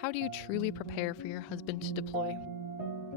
How do you truly prepare for your husband to deploy?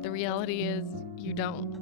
The reality is, you don't.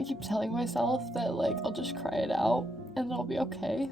I keep telling myself that, like, I'll just cry it out and it'll be okay.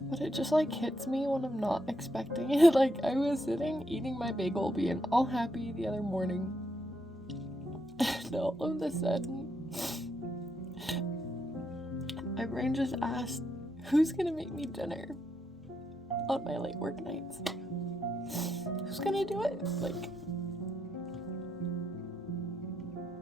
But it just, like, hits me when I'm not expecting it. Like, I was sitting, eating my bagel, being all happy the other morning. And all of a sudden, my brain just asked, who's gonna make me dinner on my late work nights? Who's gonna do it? Like,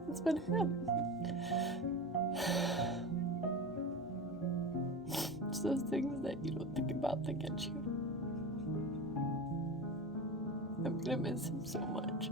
it's been him. It's those things that you don't think about that get you. I'm gonna miss him so much.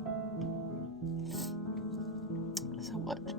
So much.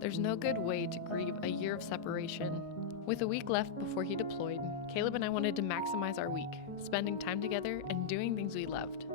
There's no good way to grieve a year of separation. With a week left before he deployed, Caleb and I wanted to maximize our week, spending time together and doing things we loved.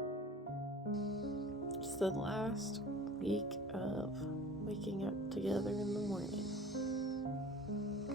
It's the last week of waking up together in the morning.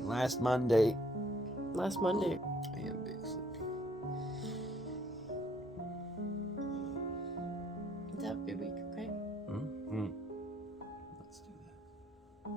Last Monday. Last Monday. I am big sleepy. Is that your week, okay? Mm-hmm. Let's do that.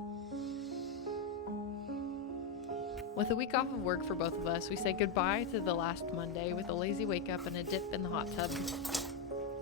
With a week off of work for both of us, we say goodbye to the last Monday with a lazy wake up and a dip in the hot tub.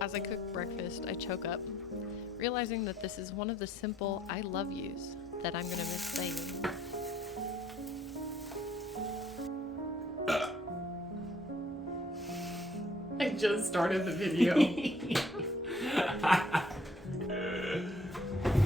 As I cook breakfast, I choke up, realizing that this is one of the simple I love yous that I'm going to miss saying. I just started the video.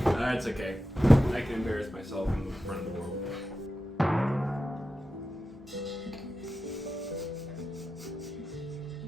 That's okay. I can embarrass myself in the front of the world.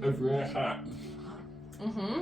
It's really hot. Mm-hmm.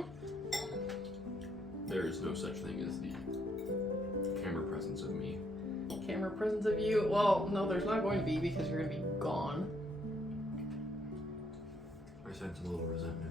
There is no such thing as the camera presence of me. Camera presence of you? Well, no, there's not going to be because you're going to be gone. I sense a little resentment.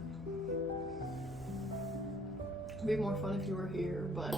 It'd be more fun if you were here, but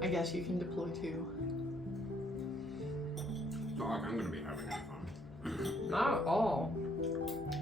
I guess you can deploy too. Dog, I'm gonna be having fun. Not at all.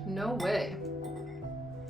No way.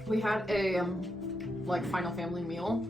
We had a final family meal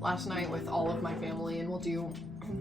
last night with all of my family, and we'll do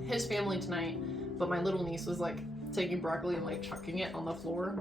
his family tonight. But my little niece was like taking broccoli and like chucking it on the floor.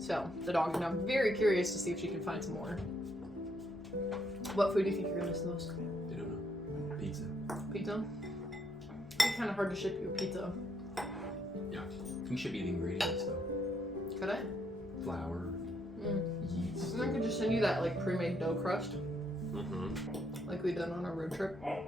So the dog, and I'm very curious to see if she can find some more. What food do you think you're gonna miss the most? I don't know. Pizza. Pizza? It's kind of hard to ship you a pizza. Yeah. You should be the ingredients though. Could I? Flour, yeast. And I could just send you that like pre-made dough crust, Mm-hmm. like we did on our road trip. Oh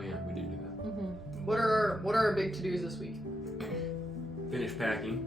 yeah, we did do that. Mm-hmm. What are our big to-dos this week? Finish packing.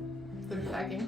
Finish packing.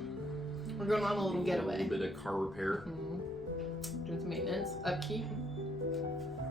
We're going on a little A getaway. little bit of car repair. Mm-hmm. Doing some maintenance, upkeep.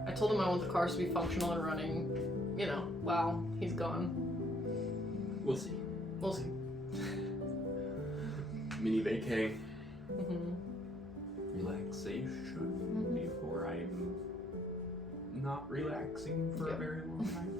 I told him I want the cars to be functional and running, while he's gone. We'll see. We'll see. Mini vacay. Mm-hmm. Relaxation before I'm not relaxing for a very long time.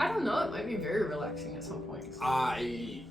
I don't know. It might be very relaxing at some points. I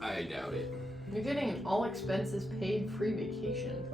doubt it. You're getting an all expenses paid free vacation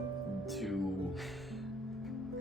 To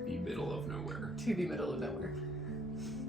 the middle of nowhere. to the middle of nowhere.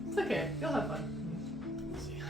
It's okay. You'll have fun. We'll see. You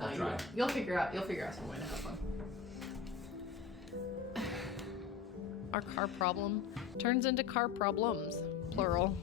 I'll try. will. You'll figure out some way to have fun. Our car problem turns into car problems, plural.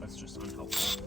That's just unhelpful.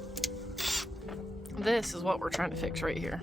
This is what we're trying to fix right here.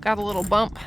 Got a little bump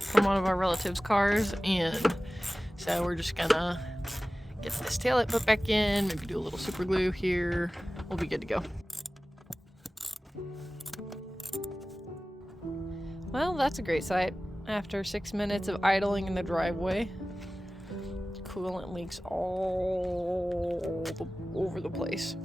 from one of our relatives' cars, and so we're just gonna get this taillight put back in, maybe do a little super glue here. We'll be good to go. Well, that's a great sight. After 6 minutes of idling in the driveway, coolant leaks all over the place.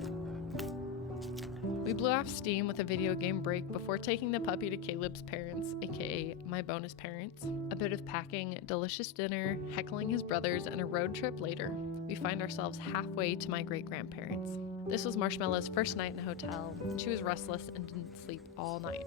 We blew off steam with a video game break before taking the puppy to Caleb's parents, aka my bonus parents. A bit of packing, delicious dinner, heckling his brothers, and a road trip later, we find ourselves halfway to my great-grandparents. This was Marshmallow's first night in a hotel, and she was restless and didn't sleep all night.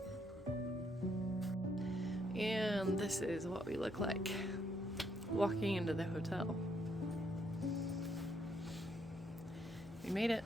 And this is what we look like walking into the hotel. We made it.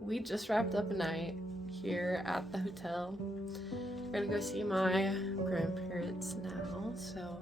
We just wrapped up a night here at the hotel. We're gonna go see my grandparents now, so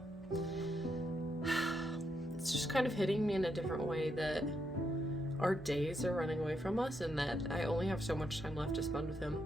it's just kind of hitting me in a different way that our days are running away from us and that I only have so much time left to spend with him.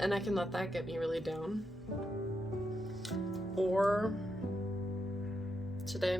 And I can let that get me really down. Or today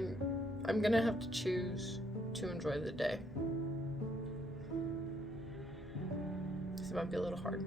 I'm gonna have to choose to enjoy the day. This might be a little hard,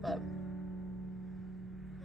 but I'll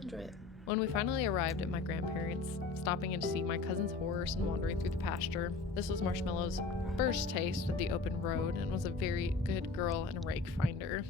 enjoy it. When we finally arrived at my grandparents', stopping in to see my cousin's horse and wandering through the pasture, this was Marshmallow's first taste of the open road and was a very good girl and rake finder.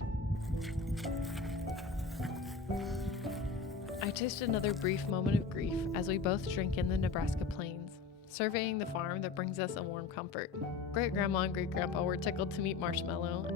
I tasted another brief moment of grief as we both drink in the Nebraska plains, surveying the farm that brings us a warm comfort. Great-grandma and great-grandpa were tickled to meet Marshmallow.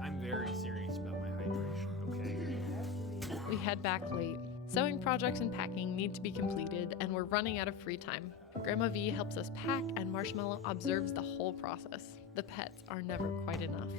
I'm very serious about my hydration, okay? We head back late. Sewing projects and packing need to be completed, and we're running out of free time. Grandma V helps us pack, and Marshmallow observes the whole process. The pets are never quite enough.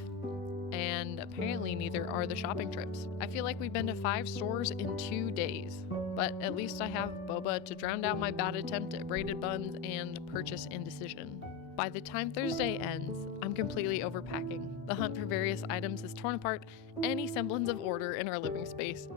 And apparently neither are the shopping trips. I feel like we've been to 5 stores in 2 days, but at least I have boba to drown out my bad attempt at braided buns and purchase indecision. By the time Thursday ends, I'm completely overpacking. The hunt for various items has torn apart any semblance of order in our living space.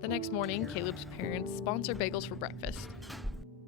The next morning, Caleb's parents sponsor bagels for breakfast.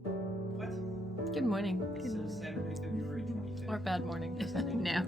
What? Good morning. It says Saturday, February 25th. Or bad morning. No.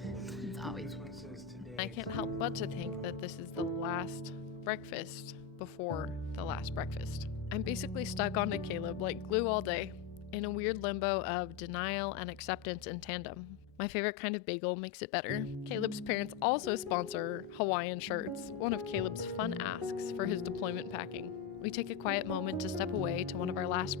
It's always. This one says today. I can't help but to think that this is the last breakfast before the last breakfast. I'm basically stuck onto Caleb like glue all day, in a weird limbo of denial and acceptance in tandem. My favorite kind of bagel makes it better. Caleb's parents also sponsor Hawaiian shirts, one of Caleb's fun asks for his deployment packing. We take a quiet moment to step away to one of our last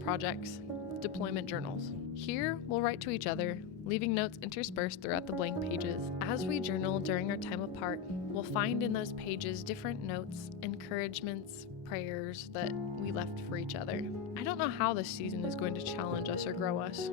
projects, deployment journals. Here, we'll write to each other, leaving notes interspersed throughout the blank pages. As we journal during our time apart, we'll find in those pages different notes, encouragements, prayers that we left for each other. I don't know how this season is going to challenge us or grow us.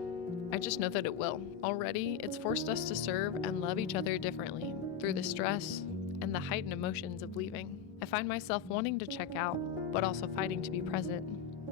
I just know that it will. Already, it's forced us to serve and love each other differently through the stress and the heightened emotions of leaving. I find myself wanting to check out, but also fighting to be present.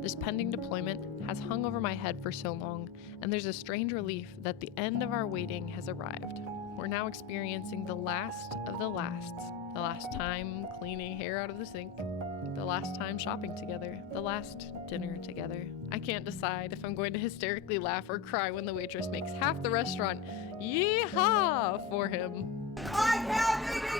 This pending deployment has hung over my head for so long, and there's a strange relief that the end of our waiting has arrived. We're now experiencing the last of the lasts. The last time cleaning hair out of the sink. The last time shopping together. The last dinner together. I can't decide if I'm going to hysterically laugh or cry when the waitress makes half the restaurant yee-haw for him. I count you to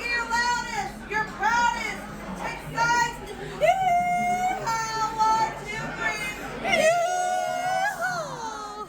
your loudest, your proudest. Take sides. Yeehaw! 1, 2, 3. Yeehaw!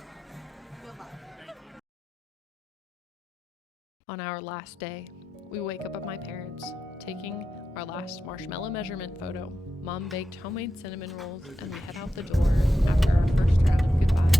On our last day, we wake up at my parents', taking our last marshmallow measurement photo. Mom baked homemade cinnamon rolls, and we head out the door after our first round of goodbyes.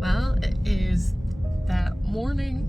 Well, it is that morning.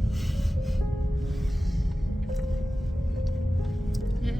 Yay.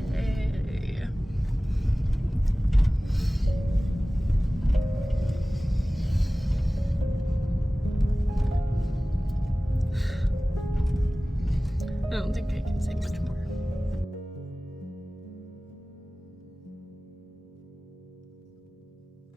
I don't think I can say much more.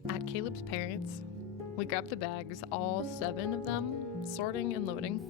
At Caleb's parents', we grab the bags, all 7 of them, sorting and loading.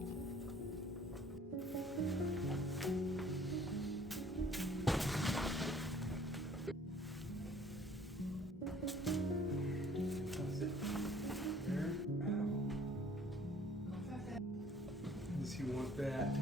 Does he want that?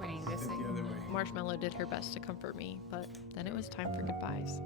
Wait, this The other way. Marshmallow did her best to comfort me, but then it was time for goodbyes.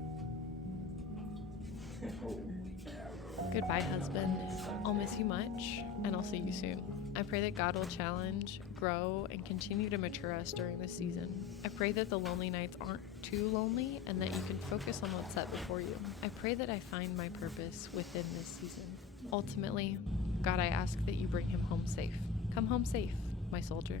Goodbye, husband. I'll miss you much, and I'll see you soon. I pray that God will challenge, grow, and continue to mature us during this season. I pray that the lonely nights aren't too lonely and that you can focus on what's set before you. I pray that I find my purpose within this season. Ultimately, God, I ask that you bring him home safe. Come home safe, my soldier.